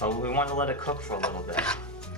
but we want to let it cook for a little bit.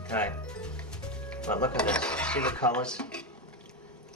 Okay. But look at this. See the colors?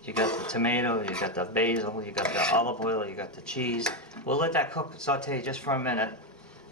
You got the tomato, you got the basil, you got the olive oil, you got the cheese. We'll let that cook, saute just for a minute,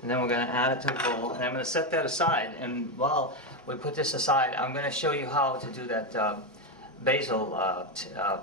and then we're going to add it to the bowl, and I'm going to set that aside. And while we put this aside, I'm going to show you how to do that basil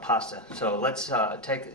pasta. So let's take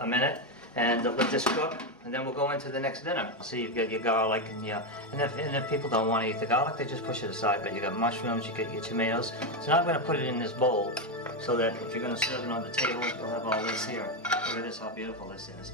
a minute and let this cook, and then we'll go into the next dinner. So you've got your garlic, and if people don't want to eat the garlic, they just push it aside. But you got mushrooms, you got your tomatoes. So now I'm going to put it in this bowl, so that if you're going to serve it on the table, you'll have all this here. Look at this, how beautiful this is.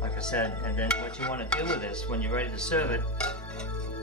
Like I said, and then what you want to do with this, when you're ready to serve it,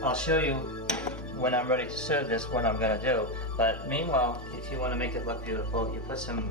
I'll show you when I'm ready to serve this, what I'm going to do. But meanwhile, if you want to make it look beautiful, you put some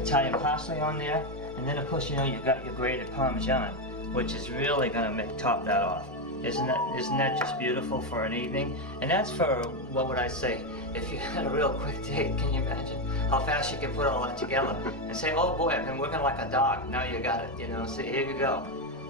Italian parsley on there, and then of course, you've got your grated Parmesan, which is really going to top that off. Isn't that just beautiful for an evening? And that's for, what would I say, if you had a real quick date, can you imagine how fast you can put all that together and say, oh boy, I've been working like a dog, now you got it, so here you go.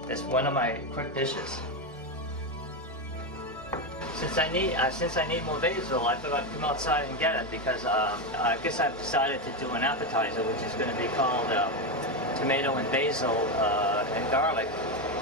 It's one of my quick dishes. Since I need more basil, I thought I'd come outside and get it, because I guess I've decided to do an appetizer, which is going to be called tomato and basil and garlic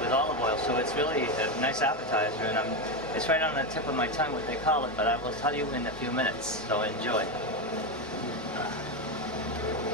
with olive oil. So it's really a nice appetizer, and it's right on the tip of my tongue what they call it, but I will tell you in a few minutes, so enjoy.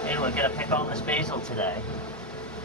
Hey, we're going to pick all this basil today.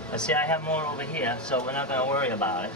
But see, I have more over here, so we're not going to worry about it.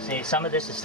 See, some of this is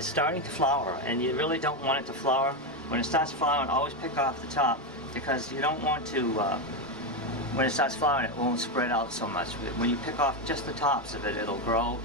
starting to flower, and you really don't want it to flower. When it starts flowering, always pick off the top, because you don't want to, when it starts flowering, it won't spread out so much. When you pick off just the tops of it, it'll grow,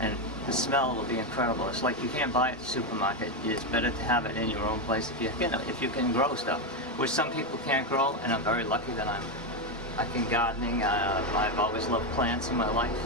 and the smell will be incredible. It's like you can't buy it at the supermarket. It's better to have it in your own place if you can grow stuff, which some people can't grow, and I'm very lucky that I can gardening. I've always loved plants in my life.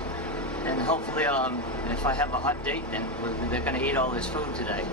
And hopefully, if I have a hot date, then they're going to eat all this food today.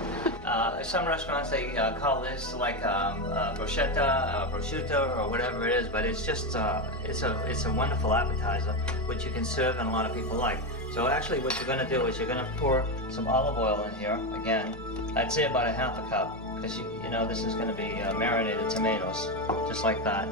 Some restaurants, they call this like bruschetta, prosciutto, or whatever it is, but it's just, it's a wonderful appetizer, which you can serve and a lot of people like. So actually what you're going to do is you're going to pour some olive oil in here, again, I'd say about a half a cup, because you know this is going to be marinated tomatoes, just like that.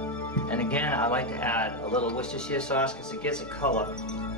And again, I like to add a little Worcestershire sauce, because it gives a color.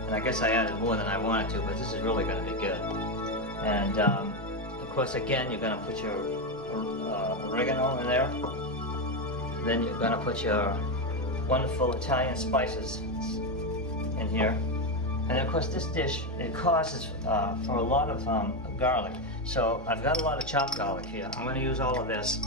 And I guess I added more than I wanted to, but this is really going to be good. And of course, again, you're going to put your oregano in there. Then you're going to put your wonderful Italian spices in here. And of course, this dish, it causes for a lot of garlic. So I've got a lot of chopped garlic here. I'm going to use all of this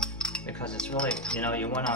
because it's really, you want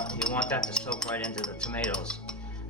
that to soak right into the tomatoes.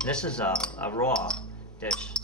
This is a raw dish.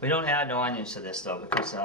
We don't add no onions to this though, because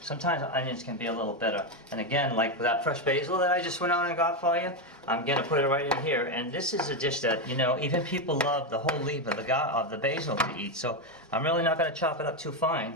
sometimes onions can be a little bitter. And again, like with that fresh basil that I just went out and got for you, I'm going to put it right in here. And this is a dish that, even people love the whole leaf of the basil to eat. So I'm really not going to chop it up too fine,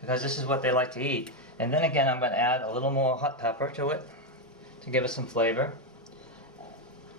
because this is what they like to eat. And then again, I'm going to add a little more hot pepper to it to give it some flavor.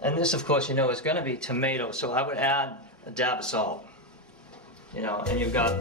And this, of course, is going to be tomato. So I would add a dab of salt. And you've got,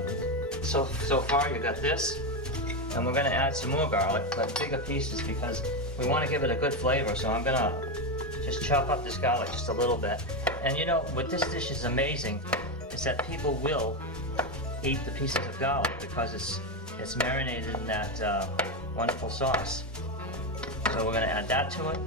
so far you've got this, and we're going to add some more garlic, but bigger pieces, because we want to give it a good flavor. So I'm going to just chop up this garlic just a little bit. And what this dish is amazing is that people will eat the pieces of garlic, because it's marinated in that wonderful sauce. So we're going to add that to it.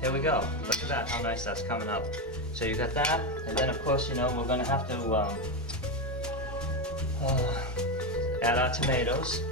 Here we go. Look at that, how nice that's coming up. So you got that, and then of course, we're going to have to add our tomatoes.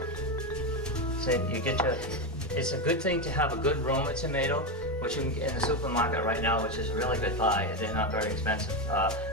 So it's a good thing to have a good Roma tomato, which you can get in the supermarket right now, which is a really good buy. They're not very expensive,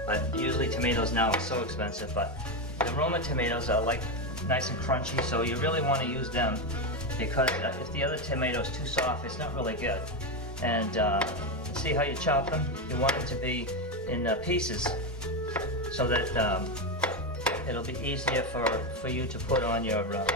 but usually tomatoes now are so expensive. But the Roma tomatoes are like nice and crunchy, so you really want to use them, because if the other tomato is too soft, it's not really good. And see how you chop them? You want them to be in pieces, so that it'll be easier for you to put on your bread.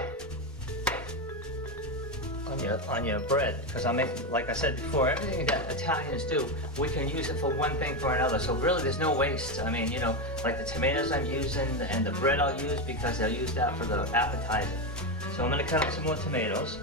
Because like I said before, everything that Italians do, we can use it for one thing for another. So really, there's no waste. I mean, like the tomatoes I'm using and the bread I'll use, because I'll use that for the appetizer. So I'm going to cut up some more tomatoes.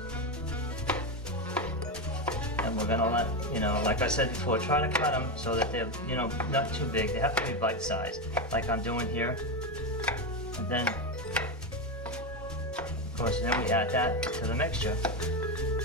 we're gonna let, like I said before, try to cut them so that they're, not too big. They have to be bite-sized, like I'm doing here. And then, of course, then we add that to the mixture.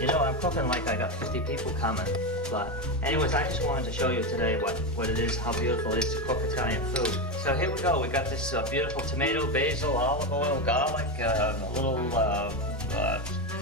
I'm cooking like I got 50 people coming. But anyways, I just wanted to show you today what it is, how beautiful it is to cook Italian food. So here we go. We got this beautiful tomato, basil, olive oil, garlic, a little,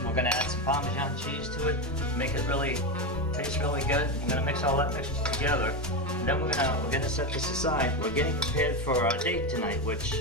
we're gonna add some Parmesan cheese to it, make it really taste really good. I'm gonna mix all that mixture together. And then we're gonna set this aside. We're getting prepared for our date tonight, which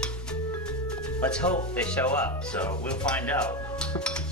let's hope they show up. So we'll find out.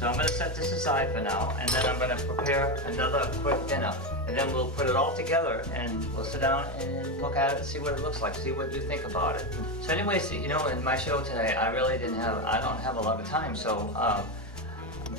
So I'm gonna set this aside for now, and then I'm gonna prepare another quick dinner. And then we'll put it all together and we'll sit down and look at it and see what it looks like, see what you think about it. So anyways, in my show today, I don't have a lot of time, so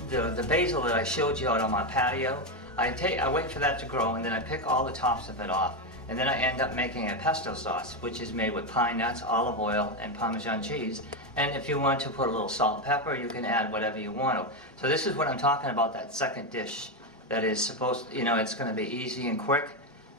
the basil that I showed you out on my patio, I wait for that to grow, and then I pick all the tops of it off. And then I end up making a pesto sauce, which is made with pine nuts, olive oil, and Parmesan cheese. And if you want to put a little salt and pepper, you can add whatever you want to. So this is what I'm talking about, that second dish. That is supposed, it's going to be easy and quick,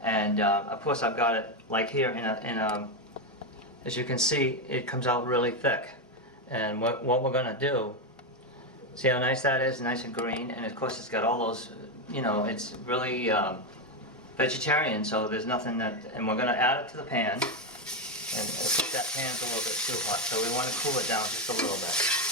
and of course I've got it like here as you can see, it comes out really thick. And what we're going to do, see how nice that is, nice and green, and of course it's got all those, it's really vegetarian, so there's nothing and we're going to add it to the pan, and I think that pan's a little bit too hot, so we want to cool it down just a little bit.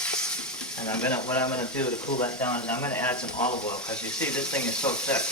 And what I'm gonna do to cool that down is I'm gonna add some olive oil, because you see this thing is so thick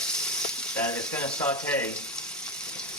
that it's gonna saute.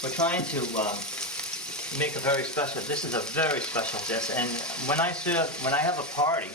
We're trying to make a very special. This is a very special dish, and when I have a party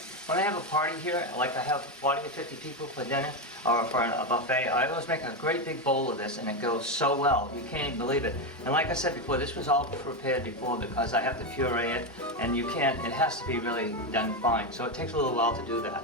here, like I have 40 or 50 people for dinner or for a buffet, I always make a great big bowl of this, and it goes so well. You can't even believe it. And like I said before, this was all prepared before because I have to puree it, and it has to be really done fine. So it takes a little while to do that.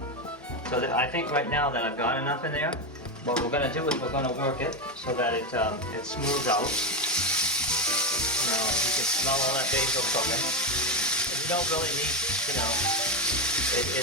So I think right now that I've got enough in there, what we're going to do is we're going to work it so that it smooths out. You can smell all that basil cooking. And you don't really need,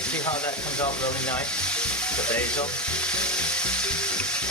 see how that comes out really nice, the basil.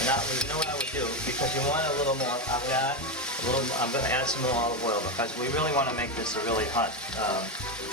And what I would do, because you want a little more, I'm going to add some more olive oil, because we really want to make this a really hot,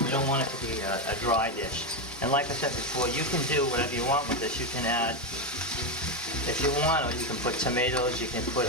we don't want it to be a dry dish. And like I said before, you can do whatever you want with this. You can add, if you want, you can put tomatoes, you can put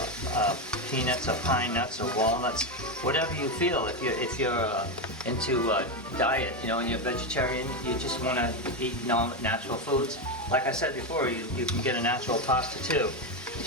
peanuts or pine nuts or walnuts, whatever you feel. If you're into diet, and you're vegetarian, you just want to eat natural foods. Like I said before, you can get a natural pasta too.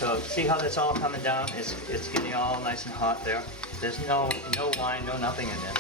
So see how that's all coming down? It's getting all nice and hot there. There's no wine, no nothing in there.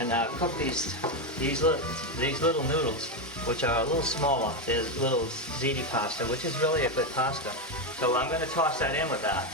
And cook these little noodles, which are a little smaller. There's little ziti pasta, which is really a good pasta. So I'm going to toss that in with that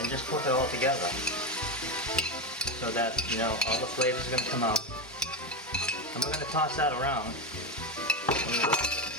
and just cook it all together, so that all the flavors are going to come out. And we're going to toss that around.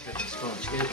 Different spoon, excuse me.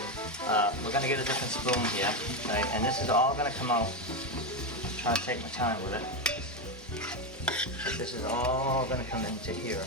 We're going to get a different spoon here, okay? And this is all going to come out. I'm trying to take my time with it. This is all going to come into here.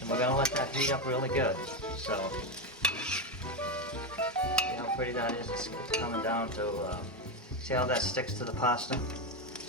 And we're going to let that heat up really good. So, see how pretty that is? It's coming down to, see how that sticks to the pasta?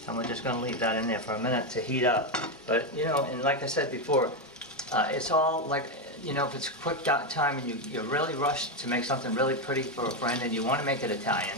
And we're just going to leave that in there for a minute to heat up. But, and like I said before, it's all like, if it's quick time and you're really rushed to make something really pretty for a friend and you want to make it Italian,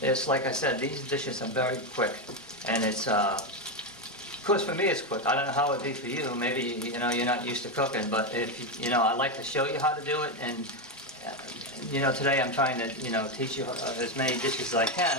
it's like I said, these dishes are very quick, and it's, of course for me it's quick. I don't know how it'd be for you. Maybe, you're not used to cooking, but if, I like to show you how to do it, and, today I'm trying to, teach you as many dishes as I can,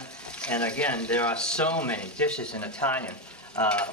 and again, there are so many dishes in Italian,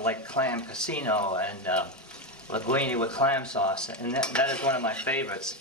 like clam casino and linguine with clam sauce, and that is one of my favorites,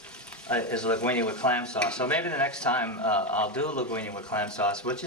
is linguine with clam sauce. So maybe the next time I'll do linguine with clam sauce, that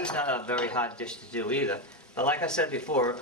is not a very hard dish to do either. But like I said before,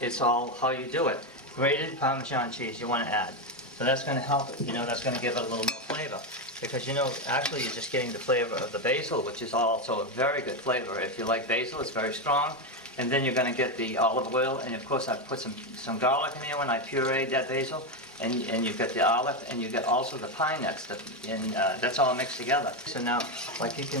it's all how you do it. Grated Parmesan cheese you want to add. So that's going to help it, that's going to give it a little more flavor. Because actually you're just getting the flavor of the basil, which is also a very good flavor. If you like basil, it's very strong. And then you're going to get the olive oil, and of course I put some garlic in there when I pureed that basil, and you've got the olive, and you get also the pine nuts, and that's all mixed together. So now, like you can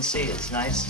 see, it's nice